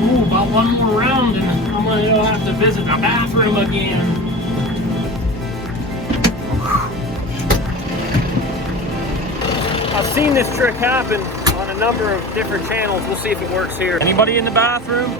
Ooh, about one more round and I'm gonna have to visit the bathroom again. I've seen this trick happen on a number of different channels. We'll see if it works here. Anybody in the bathroom?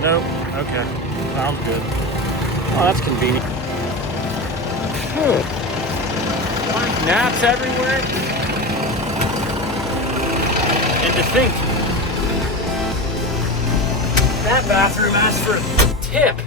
Nope. Okay. Sounds good. Oh, that's convenient. Naps everywhere. And to think, that bathroom asked for a tip.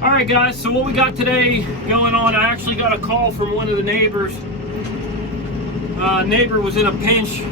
Alright guys, so what we got today going on, I actually got a call from one of the neighbors. Neighbor was in a pinch.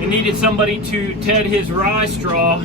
He needed somebody to ted his rye straw.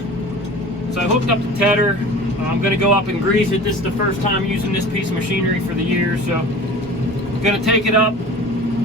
So I hooked up the tedder. I'm going to go up and grease it. This is the first time using this piece of machinery for the year. So I'm going to take it up,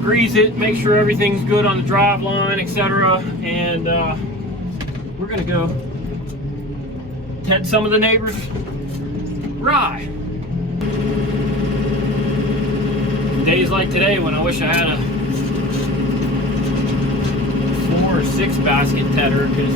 grease it, make sure everything's good on the drive line, etc. And we're going to go ted some of the neighbors' rye. Days like today when I wish I had a 4 or 6 basket tedder, because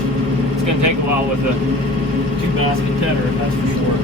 it's going to take a while with a 2 basket tedder, that's for sure.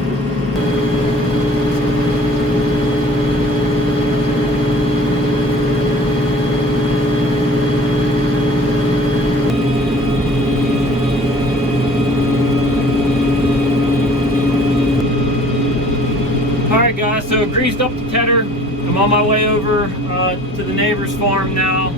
Alright guys, so greased up the tedder. I'm on my way over to the neighbor's farm now.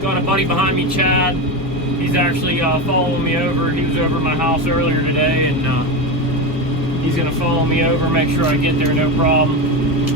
Got a buddy behind me, Chad. He's actually following me over. He was over at my house earlier today, and he's gonna follow me over, make sure I get there no problem.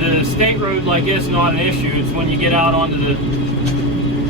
The state road like this is not an issue. It's when you get out onto the,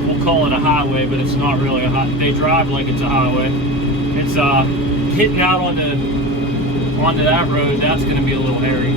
we'll call it a highway, but it's not really a highway. They drive like it's a highway. It's hitting out onto that road, that's gonna be a little hairy.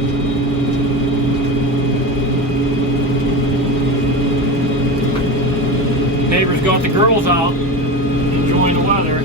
Neighbors got the girls out enjoying the weather.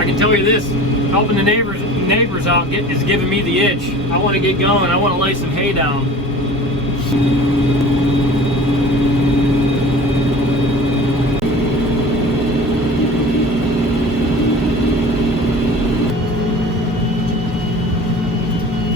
I can tell you this, helping the neighbors out is giving me the itch. I want to get going. I want to lay some hay down.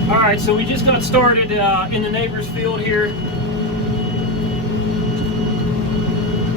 Alright, so we just got started in the neighbor's field here.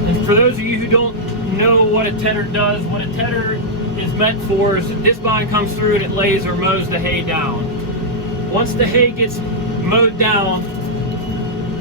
And for those of you who don't know what a tedder does, what a tedder is meant for is that this vine comes through and it lays or mows the hay down. Once the hay gets mowed down,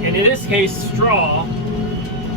and in this case straw,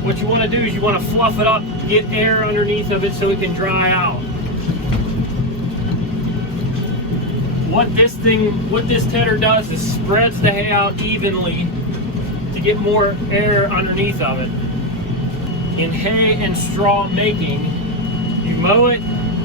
what you want to do is you want to fluff it up, get air underneath of it so it can dry out. What this tedder does is spreads the hay out evenly to get more air underneath of it. In hay and straw making, you mow it,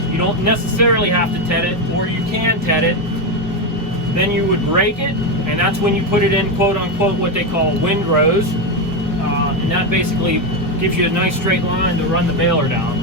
you don't necessarily have to ted it, or you can ted it. Then you would rake it, and that's when you put it in quote unquote what they call windrows. And that basically gives you a nice straight line to run the baler down.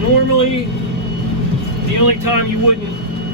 Normally, the only time you wouldn't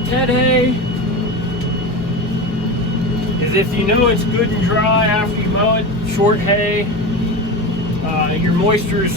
ted hay is if you know it's good and dry after you mow it. Short hay, your moisture's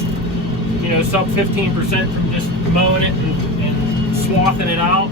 sub 15% from just mowing it and swathing it out.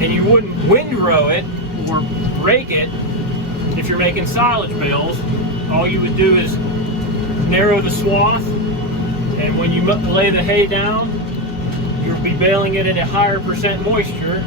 And you wouldn't windrow it or rake it if you're making silage bales. All you would do is narrow the swath, and when you lay the hay down, you'll be baling it at a higher percent moisture.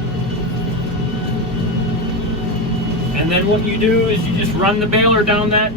And then what you do is you just run the baler down that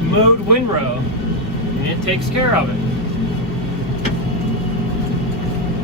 mowed windrow, and it takes care of it.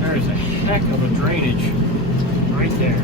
There's a heck of a drainage right there.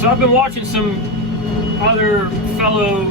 So I've been watching some other fellow,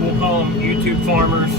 we'll call them YouTube farmers,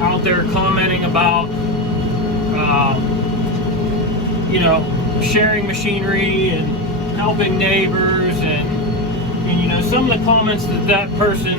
out there commenting about, sharing machinery and helping neighbors, and you know, some of the comments that that person,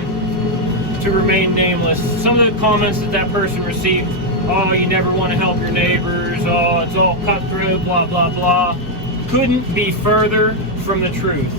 to remain nameless, some of the comments that that person received, oh, you never want to help your neighbors, oh, it's all cutthroat, blah, blah, blah, couldn't be further from the truth.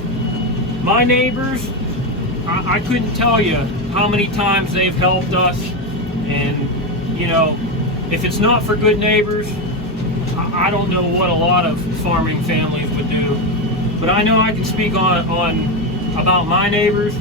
My neighbors, I couldn't tell you how many times they've helped us, and you know, if it's not for good neighbors, I don't know what a lot of farming families would do. But I know I can speak on about my neighbors.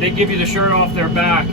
They give you the shirt off their back.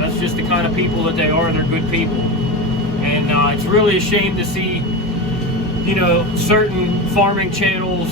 That's just the kind of people that they are. They're good people, and it's really a shame to see, you know, certain farming channels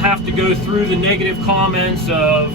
have to go through the negative comments of,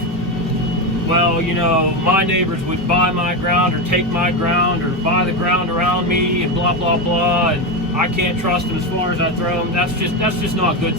well, you know, my neighbors would buy my ground or take my ground or buy the ground around me and blah, blah, blah, and I can't trust them as far as I throw them. That's just not good.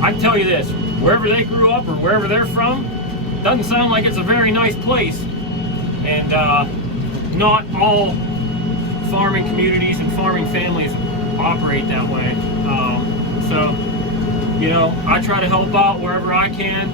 I can tell you this, wherever they grew up or wherever they're from, doesn't sound like it's a very nice place. And not all farming communities and farming families operate that way. So, you know, I try to help out wherever I can,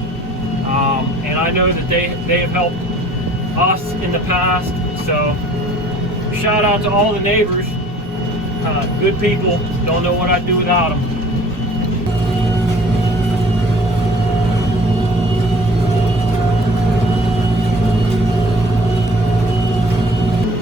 and I know that they have helped us in the past. So, shout out to all the neighbors. Good people. Don't know what I'd do without them.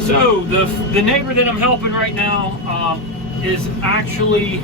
So the neighbor that I'm helping right now is actually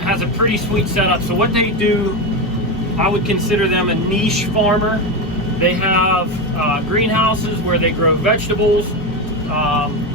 has a pretty sweet setup. So what they do, I would consider them a niche farmer. They have greenhouses where they grow vegetables,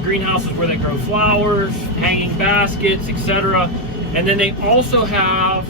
greenhouses where they grow flowers, hanging baskets, etc. And then they also have,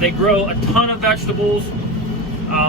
they grow a ton of vegetables.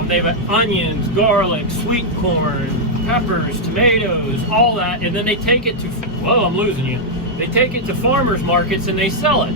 They have onions, garlic, sweet corn, peppers, tomatoes, all that, and then they take it to, whoa, I'm losing you. They take it to farmers markets and they sell it.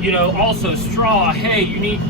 You know, also straw, hay, you need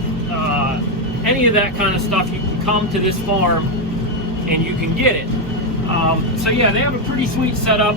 any of that kind of stuff, you can come to this farm and you can get it. So yeah, they have a pretty sweet setup.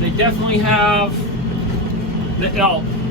They definitely have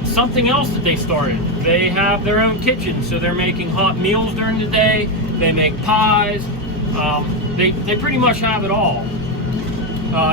something else that they started. They have their own kitchen, so they're making hot meals during the day. They make pies. They pretty much have it all.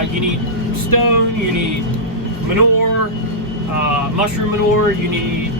You need stone, you need manure, mushroom manure, you need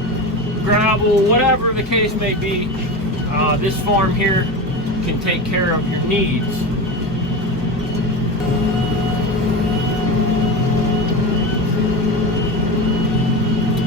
gravel, whatever the case may be. This farm here can take care of your needs.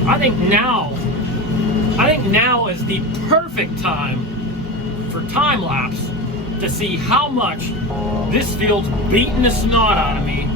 I think now is the perfect time for time lapse to see how much this field's beating the snot out of me.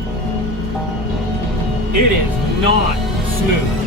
It is not smooth.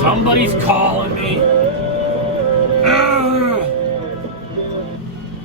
Somebody's calling me.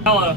Hello.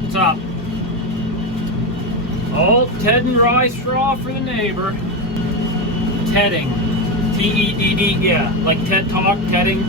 What's up? Oh, Ted and rye straw for the neighbor. Tedding. T-E-D-D, yeah. Like TED Talk, tedding.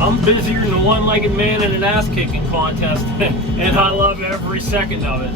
I'm busier than a one-legged man in an ass-kicking contest, and I love every second of it.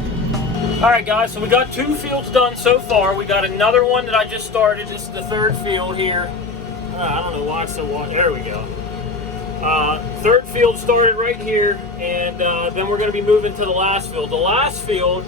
Alright guys, so we got 2 fields done so far. We got another one that I just started. This is the 3rd field here. I don't know why it's so wide. There we go. 3rd field started right here, and then we're going to be moving to the last field. The last field,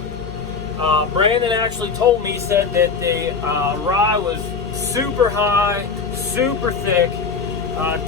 Brandon actually told me, said that the rye was super high, super thick.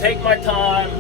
Take my time.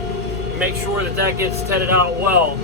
Make sure that that gets tedded out well.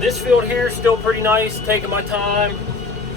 This field here is still pretty nice, taking my time.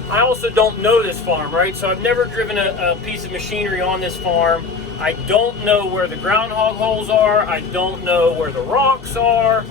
I also don't know this farm, right? So I've never driven a piece of machinery on this farm. I don't know where the groundhog holes are. I don't know where the rocks are.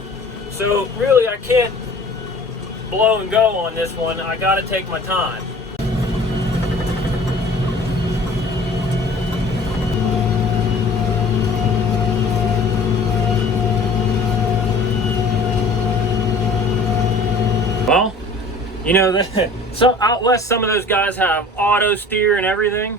So really, I can't blow and go on this one. I got to take my time. Well, you know, so out west, some of those guys have auto steer and everything.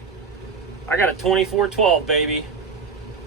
I got a 2412, baby.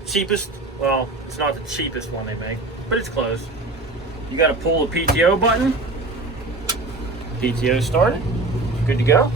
Cheapest, well, it's not the cheapest one they make, but it's close. You got to pull the PTO button. PTO started. Good to go.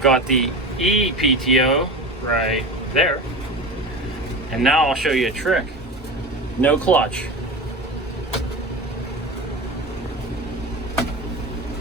Got the ePTO right there. And now I'll show you a trick. No clutch.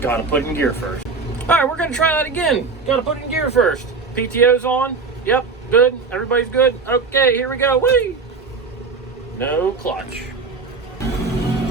Gotta put it in gear first. All right, we're gonna try that again. Gotta put it in gear first. PTO's on. Yep, good. Everybody's good. Okay, here we go. Whee! No clutch.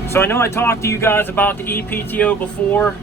So I know I talked to you guys about the ePTO before.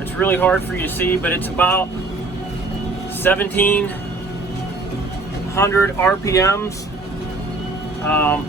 It's really hard for you to see, but it's about 1,700 RPMs.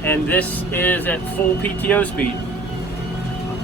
And this is at full PTO speed.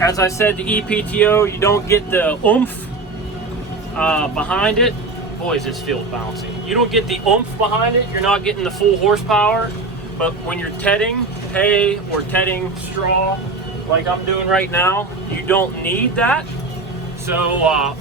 As I said, the ePTO, you don't get the oomph behind it. Boy, is this field bouncy. You don't get the oomph behind it. You're not getting the full horsepower. But when you're tedding hay or tedding straw, like I'm doing right now, you don't need that. So,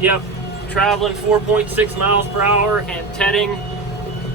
yep, traveling 4.6 miles per hour and tedding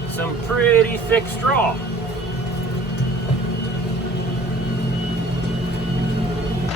some pretty thick straw.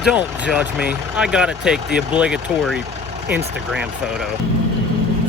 Don't judge me. I gotta take the obligatory Instagram photo.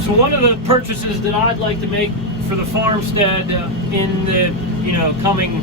So one of the purchases that I'd like to make for the farmstead in the coming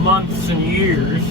months and years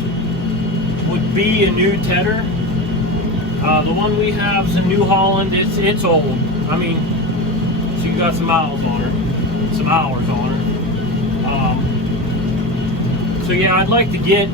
would be a new tedder. The one we have is a New Holland. It's old. I mean, she got some miles on her, some hours on her. So yeah, I'd like to get.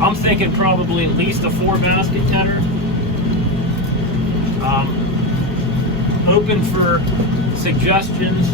I'm thinking probably at least a 4-basket tedder. Open for suggestions.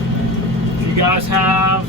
If you guys have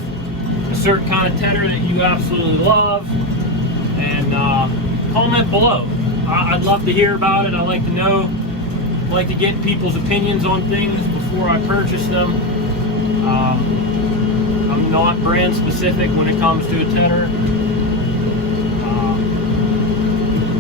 a certain kind of tedder that you absolutely love, and comment below. I'd love to hear about it. I like to know, like to get people's opinions on things before I purchase them. I'm not brand specific when it comes to a tedder.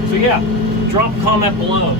So yeah, drop a comment below.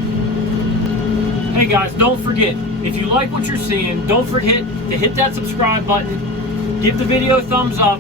Hey guys, don't forget, if you like what you're seeing, don't forget to hit that subscribe button, give the video a thumbs up,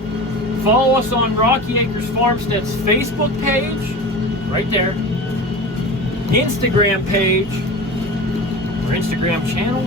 follow us on Rocky Acres Farmstead's Facebook page, right there, Instagram page, or Instagram channel,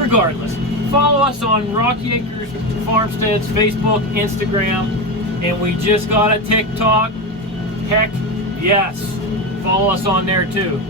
regardless. Follow us on Rocky Acres Farmstead's Facebook, Instagram, and we just got a TikTok. Heck yes, follow us on there too.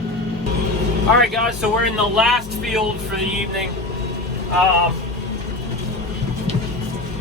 All right guys, so we're in the last field for the evening.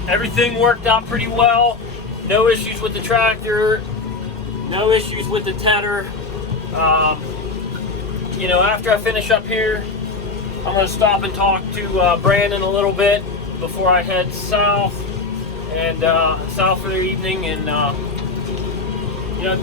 Everything worked out pretty well. No issues with the tractor, no issues with the tedder. After I finish up here, I'm gonna stop and talk to Brandon a little bit before I head south for the evening. And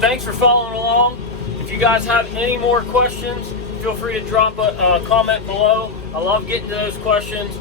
thanks for following along. If you guys have any more questions, feel free to drop a comment below. I love getting to those questions.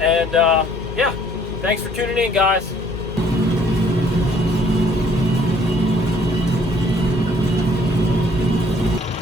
And yeah, thanks for tuning in, guys.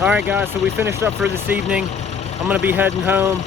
All right, guys, so we finished up for this evening. I'm gonna be heading home.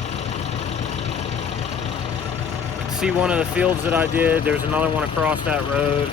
See one of the fields that I did. There's another one across that road.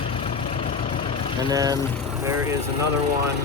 And then there is another one.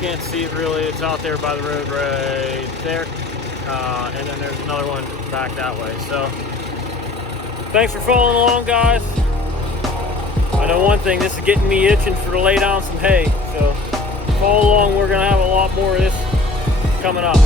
Can't see it really, it's out there by the road right there. And then there's another one back that way. So thanks for following along, guys. I know one thing, this is getting me itching to lay down some hay. So follow along, we're gonna have a lot more of this coming up.